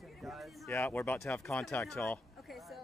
Yeah. Yeah, we're about to have contact, y'all. Okay, so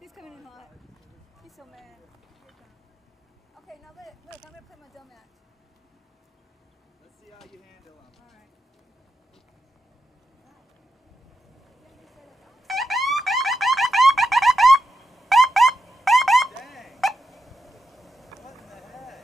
he's coming in hot. He's so mad. Okay, now look, I'm gonna play my dumb act. Let's see how you handle him. All right. Dang. What in the heck?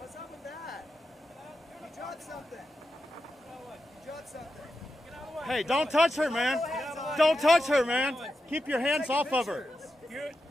What's up with that? You dropped something. You dropped something. Hey, don't touch her, man. Don't touch her, man. Keep your hands off of her.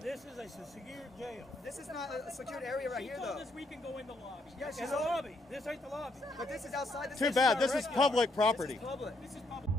This is a secure jail. This is not a secured area right here, though. This we can go in the lobby. Yeah, in the lobby. This ain't the lobby. But this is outside. Too bad. This is public property. This is public. This is public.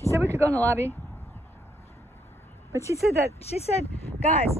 She said we could go in the lobby. But she said, guys,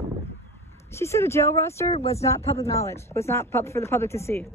she said a jail roster was not public knowledge, was not for the public to see.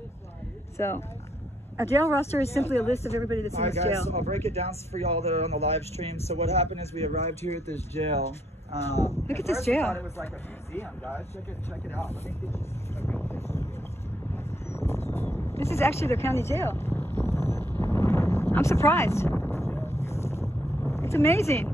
So, a jail roster is simply a list of everybody that's in this jail. So I'll break it down for y'all that are on the live stream. So what happened is we arrived here at this jail. Look at this jail. I thought it was like a museum, guys. Check it out. I think this is a real picture. This is actually their county jail. I'm surprised. It's amazing.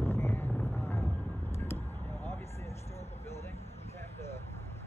Obviously a historical building. We came to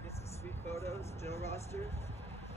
get some sweet photos, jail roster.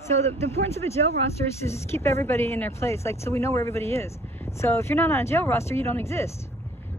So the importance of a jail roster is to just keep everybody in their place, like so we know where everybody is. So if you're not on a jail roster, you don't exist.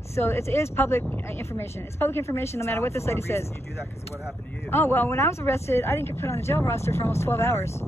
So it is public information. It's public information no matter what this lady says. You do that because of what happened to you. Oh, well, when I was arrested, I didn't get put on a jail roster for almost 12 hours.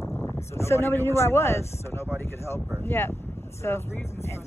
So nobody knew where I was. So nobody could help her. Yeah. So,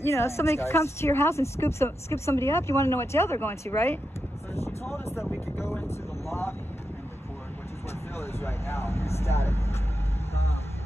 you know, somebody comes to your house and scoops somebody up. You want to know what jail they're going to, right? So she told us that we could go into the lobby and record, which is where Phil is right now. He's static.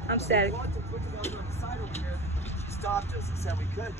I'm static. We wanted to put it on the side over here. She stopped us and said we couldn't.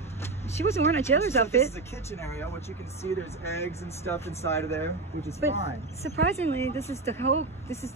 She wasn't wearing a jailer's outfit. This is a kitchen area, which you can see there's eggs and stuff inside of there, which is fine. Surprisingly, this is the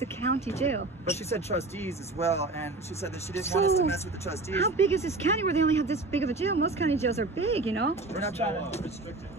county jail. But she said trustees as well, and she said that she didn't want us to mess with the trustees. How big is this county where they only have this big of a jail? Most county jails are big, you know? We're not trying to restrict it.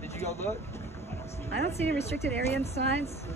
Did you go look? I don't see any restricted area signs.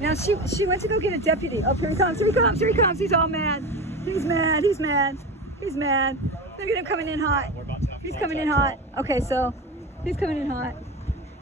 Now she went to go get a deputy. Oh, here he comes, here he comes, here he comes. He's all mad. He's mad, he's mad, he's mad. Look at him coming in hot. He's coming in hot. Okay, so he's coming in hot.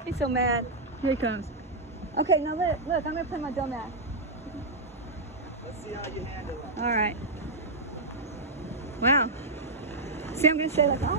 He's so mad. Here he comes. Okay, now look, I'm gonna play my dumb act. Let's see how you handle it. All right. Wow. See, I'm gonna say like, oh.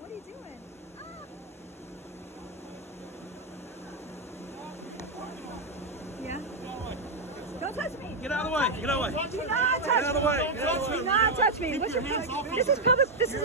What are you doing? Yeah. Don't touch me. Get out of the way. Get out of the way. Do not touch me. Get out of the way. Get out of the way. Do not touch me. What's your problem? This is public. This is a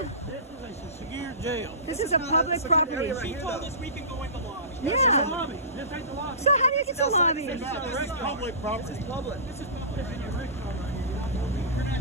secure jail. This is a public property. She told us we can go in the lobby. Yeah. This is the lobby. This ain't the lobby. So how do you get to the lobby? This is public property. This is public. This is public.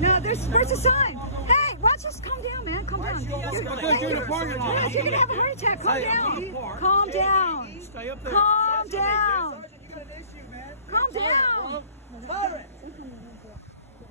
No, where's the sign? Hey, watch us. Calm down, man. Calm down. Because you're in a parking lot. Yes, you're gonna have a heart attack. Calm down. Calm down. Stay up there. Calm down. Sergeant, you got an issue, man. Calm down. Tyrant.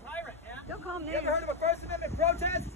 Tyrant, yeah? Don't call me. You ever heard of a First Amendment protest?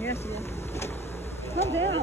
Yes, yes. Calm down.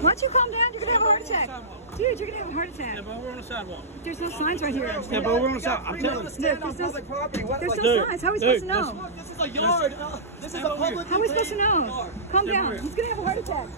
Why don't you calm down? You're gonna have a heart attack. Dude, you're gonna have a heart attack. Yeah, but we're on the sidewalk. There's no signs right here. Yeah, but we're on the sidewalk. I'm telling you. Stand on public property. There's no signs. How are we supposed to know? This is a yard. This is a public. How are we supposed to know? Calm down. He's gonna have a heart attack.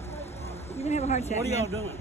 You're gonna have a heart attack. What are y'all man. doing?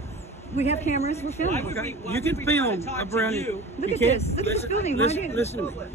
We have cameras. We're filming. Okay, you can film up around here. Look at this. Look at this building. What are you doing? Listen to me.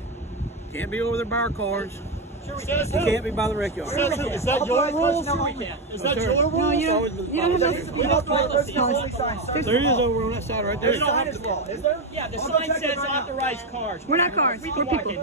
Can't be over there by our cars. You can't be by the rec yard. Is that your rules? Is that your rules? No, you don't have no. There is over on that side right there. Yeah, the sign says authorized cars. We're not cars. We're people.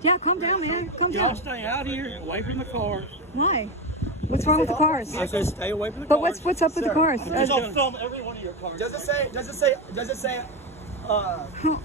Yeah, calm down, man. Calm Y'all down. stay out here, away from the cars. Why? What's wrong with the cars? I said stay away from the But cars. what's up with the cars? I'll film every one of your cars. Does it say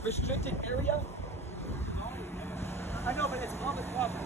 restricted area? I know, but it's public property.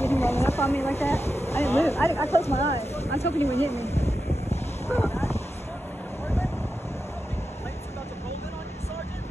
Did he roll up on me like that? I didn't move. I closed my eyes. I was hoping he would hit me. Lights about to roll in on you, Sergeant?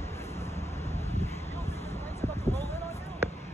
You don't think the lights about to roll in on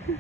you?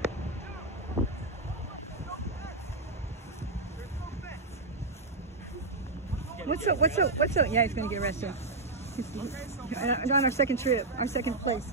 What's up? Yeah, he's gonna get arrested. He's on our second trip, our second place.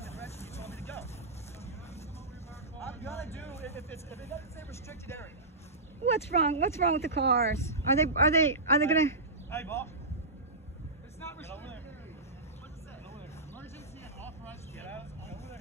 I'm gonna do if it doesn't say restricted area. What's wrong? What's wrong with the cars? Are they gonna? Hey, boss. It's not restricted area. What's it say? Emergency and authorized get out.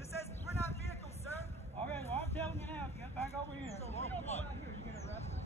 It says we're not vehicles, sir. Okay, well, I'm telling you now, get back over here. So we don't want here. You get arrested.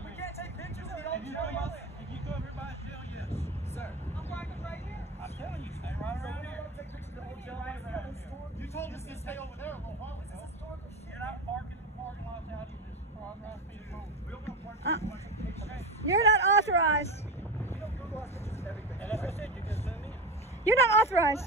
We can't take pictures if you don't If you show come us. up, if you come here by jail, yes. Sir, I'm walking right here. I'm telling you, stay right around here. Take pictures of the whole jail right around here. You told us to stay over there a little while ago. You're not parking in the parking lot out here. This is authorized for you to move. We'll go park. You're not authorized. And that's what I said, you can zoom in. You're not authorized.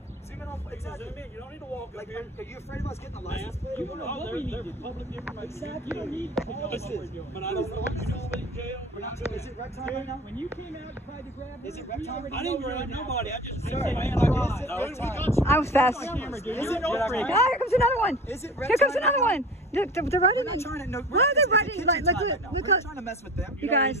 Zoom in on You can zoom in. You don't need to walk up Like, here. are you afraid of us getting a license plate? You know what we need to do. Public information. You don't need to know what we're doing. But I don't know what you're doing with jail. We're not doing Is it rec time right now? When you came out and tried to grab Is it rec time? I didn't grab nobody. I just said, Sir, man, is I got it it. rec time? I was fast. Camera, dude. Is You're it no rec freak. time? Ah, here comes another one. Is it rec Here comes time another right one. Look, they're running We're not in. trying to know. Why are they It's running? kitchen Like, time look, right now. look, We're not trying to mess with them. you guys,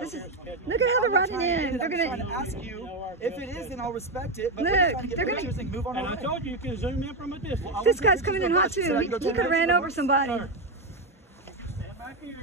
this is, look at how they're running in. They're I'm trying to gonna, ask you if it is, then I'll respect it. But Look, we're just trying to get they're gonna- pictures and move on And our I way. told you, you can zoom in from a distance. this guy's coming in hot too. He could have ran over somebody. Stand back here.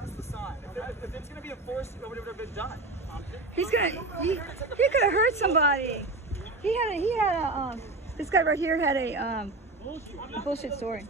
That's the sign. If it's going to be enforced, it would have been done. He could have hurt somebody. He had a this guy right here had a bullshit story.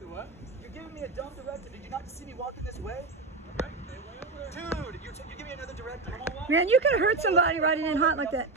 You're giving me a dumb directive. Did you not just see me walking this way? Dude, you're giving me another directive. Man, you could have hurt somebody riding in hot like that.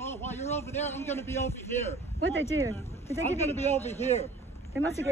Oh, while you're over there, I'm going to be over here. What'd they do? Did they I'm give going to you? be over here. They must have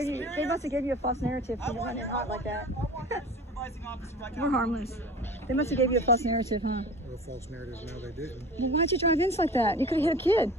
gave you a false narrative I for want running your hot like that. supervising officer right now. We're harmless. They must have gave you a false narrative, huh? A false narrative. No, they didn't. Well, why'd you drive in like that? You could have hit a kid.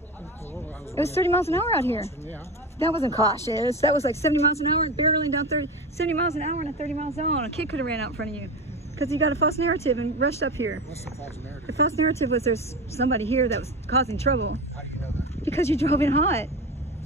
It was 30 miles an hour out here. Yeah. That wasn't cautious. That was like 70 miles an hour, barreling down 70 miles an hour in a 30 mile zone. A kid could have ran out in front of you because you got a false narrative and rushed up here. What's the false The narrative? false narrative was there's somebody here that was causing trouble How do you know that? because you drove in hot.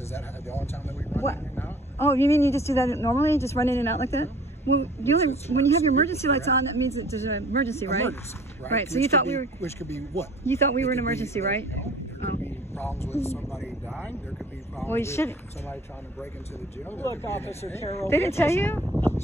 Is that the only time that we run What? in and out? Oh, you mean you just do that normally? Just run in and out like that? Well, you only, when you have your emergency lights on, that means that there's an emergency, right? Emergency, right? Right. So Which you could thought we were. Which could be what? You thought we were It an could be, emergency, right? You know, there could be problems with somebody dying. There could be problems Well, you with shouldn't. somebody trying to break into the jail. There Look, could be Officer an- Carroll. They didn't tell you?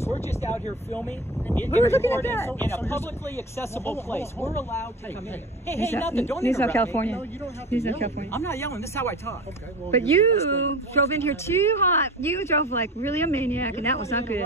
We're just out here filming We were looking at that. in a publicly accessible place. We're allowed to come in. Hey, He's not, nothing. Don't he's not interrupt California. No, you don't have to He's not yell at me. California. I'm not yelling. This is how I talk. Okay, well, But you're you drove in here too hot. You drove like really a maniac, and that was not good.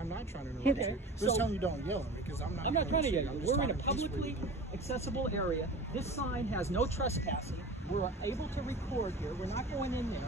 I'm not trying to Hey, interrupt you. Just so- tell me don't yell at me because I'm not. I'm not trying to yell yell. at you. I'm just We're in a talking peacefully publicly accessible area. This sign has no trespassing. We're able to record here. We're not going in there.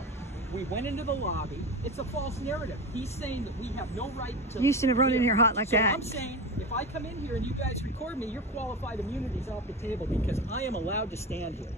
We went into the lobby. It's a false narrative. He's saying that we have no right to. You shouldn't have run in here hot like so that. I'm saying if I come in here and you guys record me, your qualified immunity's off the table because I am allowed to stand here.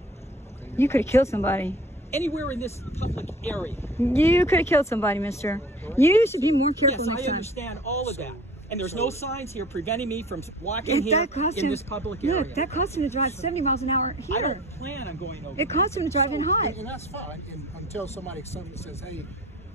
You could have killed somebody. Anywhere in this public area. You could have killed somebody, mister. You should be more careful Yes, next I time. understand all of that. And there's no signs here preventing me from walking here in this public area. Look, that cost him to drive 70 miles an hour I here. don't plan on going over. It cost him to drive in hot. And that's fine. And until somebody says, "Hey,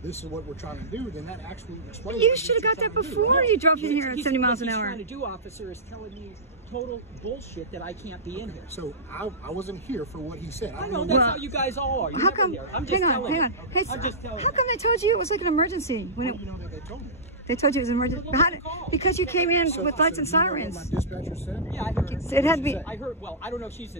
this is what we're trying to do," then that actually explains. You what should have you're got that trying to do, before right? you drove in here at 70 miles an What hour. he's trying to do, officer, is telling me total bullshit that I can't be in here. So I wasn't here for what he said. I don't know know that's Well, how you guys all are. You're How never come? here. I'm just Hang on, telling hang on. you. Hey, I'm just telling how you. come they told you it was like an emergency when How do you know that they told me? they told you it was an emergency? Well, How what's the call? because you came in So- with lights so and you know what sirens. my dispatcher said? Yeah, I heard. It had to be. I heard. Well, I don't know if she's the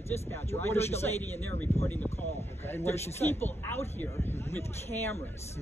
dispatcher. What I did heard she the say? lady in there reporting the call. Okay, and what did There's she say? people out here with cameras.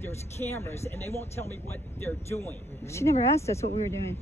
There's cameras, and they won't tell me what they're doing. She never asked us what we were doing.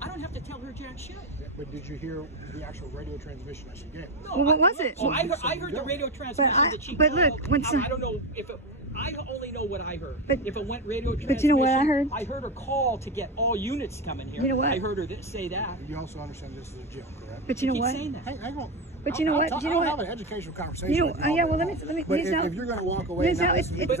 I don't have to tell her jack shit. But did you hear the actual radio transmission that she gave? No, Well, what was it? Oh, I heard the radio transmission that she but called. look, when I don't know if it. I only know what I heard. But- if it went radio transmission, but you know what I heard? I heard her call to get all units coming here. You know what? I heard her say that. You also understand this is a jail, correct? But you know Keep what? saying that. Hang on. But you know what? I'll You know have what? an educational conversation. You know, with you yeah. all Well, day let me. long. But News now. if you're going to walk away, News and now, not listen, because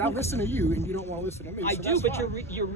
I listen to you and you don't want to listen to me. I so do, that's but fine. you're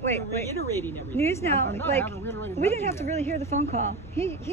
Wait. reiterating everything. News now, I'm not. I like haven't reiterated we didn't nothing have to yet. really hear the phone call.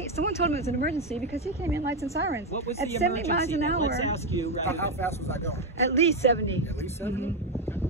Someone told him it was an emergency because he came in lights and sirens What was at the 70 miles emergency? an then? hour. Let's ask you. How fast was I going? At least 70. At least 70?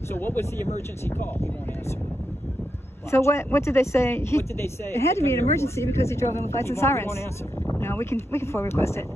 So what was the emergency call? You won't answer. So what did they say? What did they say? It had to be an emergency because he drove in with lights and sirens. He won't answer. No, we can FOIA request it.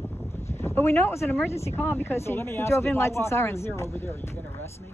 But we know it was an emergency call because So let me he ask drove you, in if I lights and walk through sirens. here over there, are you going to arrest me?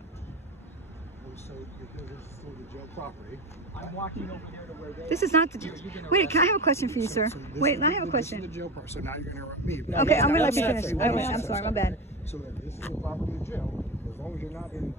So because this is for the jail property. I'm walking over there to where they. This is not the. Wait, can I have a question for you, sir? So this Wait, is I have a This question. is the jail part. So now you're going to interrupt me. Okay, I'm gonna let you Let me finish. answer. I'm sorry, my bad. So this is the property of jail. As long as you're not in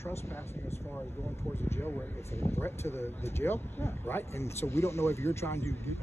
trespassing as far as going towards the jail where it's a threat to the jail, right? And so we don't know if you're trying to get...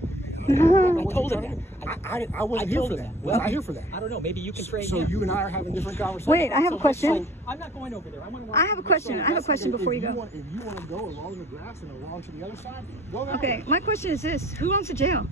I told him that. I wasn't here for that. Was I here for that? I don't know. Maybe you can trade So him. you and I are having different conversations. Wait, I have a question. I'm not going over there. I want to walk. I have a question. I have a question before you go. If you want to go along the grass and along to the other side, go that Okay, way. my question is this: who owns the jail?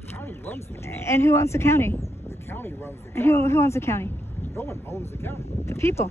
The county runs the jail. And who owns the county? The county runs the And county. who owns the county? No one owns the county. The people.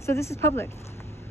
So this is public.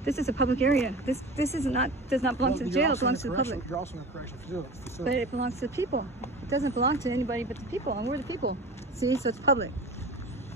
This is a public area. This does not belong to the jail. It belongs to the public. You're also in a correctional facility. But it belongs to the people. It doesn't belong to anybody but the people, and we're the people. See, so it's public.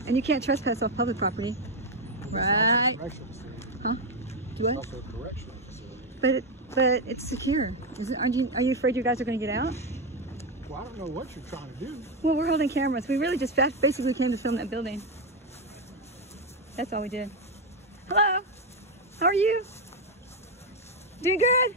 And you can't trespass off public property. Right? Huh? Do It's what? also a correctional facility. But it's secure. Are you afraid you guys are going to get out? Well, I don't know what you're trying to do. Well, we're holding cameras. We really just basically came to film that building. That's all we did. Hello. How are you? Doing good?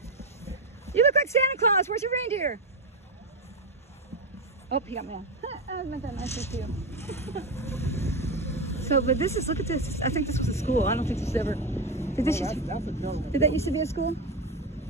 You look like Santa Claus. Where's your reindeer? Oh, he got me on. I meant that nicely too. So, but this is, look at this. I think this was a school. I don't think this was ever. Did this That's a government did that used to be a school?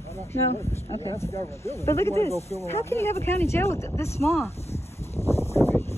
I'm not No. sure what it is. Okay. That's a government building. But look If at you wanna go this. film How around can you that, have a county jail with this small?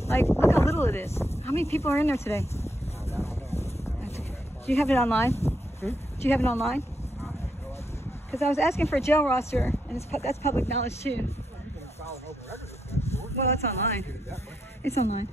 Like, look how little it is. How many people are in there today? I don't know. Do you have it online? Hmm? Do you have it online? Because I was asking for a jail roster, and that's public knowledge too. You can file an open record request. Well, that's online. Get it that way. It's online.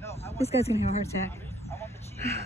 No, I want This guy's gonna have a heart attack. I want the chief.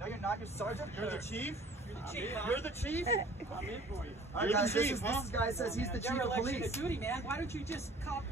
No, you're not. You're sergeant. You're the chief? You're the chief? I'm in for you. All right, You're the guys, chief, huh? this guy says he's the chief Your of election police. to duty, man. Why don't you just cop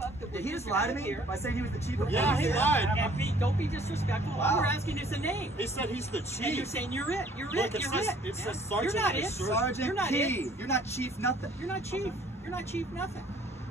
up that Did he just we're lie to out me here? by saying he was the chief of Yeah, police? he lied. And don't be disrespectful. All Wow. we're asking is a name. He said he's the And you're chief. saying you're it. You're Look, it. it You're says- it. it says man. sergeant You're not on it. his shirt. Sergeant You're not P. it. You're not chief nothing. You're not chief. You're not chief nothing.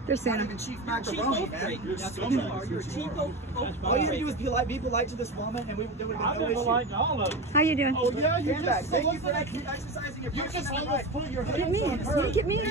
There's Not Santa. even chief Chief macaroni, Oak man. Breaker. That's what you are. You're a chief Oak All you have to do Breaker. is be polite to this woman, and there would I've have been been no polite issue. to all of them. How you doing? Oh, yeah, you Stand back. just Thank you for exercising your You just First Amendment almost right. put your Get hands me. on You her. didn't get me. Right,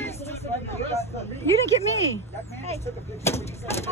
you got the- You didn't get me. That man just took a picture when you said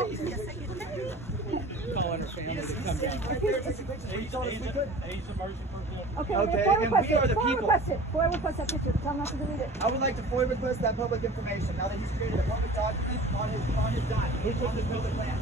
Calling her family to come down. right there, take a picture. He told us we couldn't. He's the mercy person. Okay, Okay, FOIA and we are the FOIA people. request it. FOIA request that picture. Tell him not to delete it. I would like to FOIA request that public information now that he's created a public document on his dime. On his public land.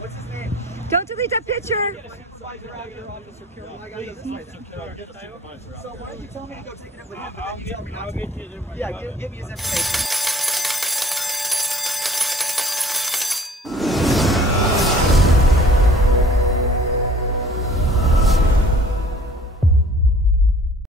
What's his name? Don't delete that picture. Supervisor out here, Officer Carroll. I got this right now. Get the supervisor out. So why don't you tell me to go take it up with him, but then you tell me not I'll to? get you there. Yeah, give me his information.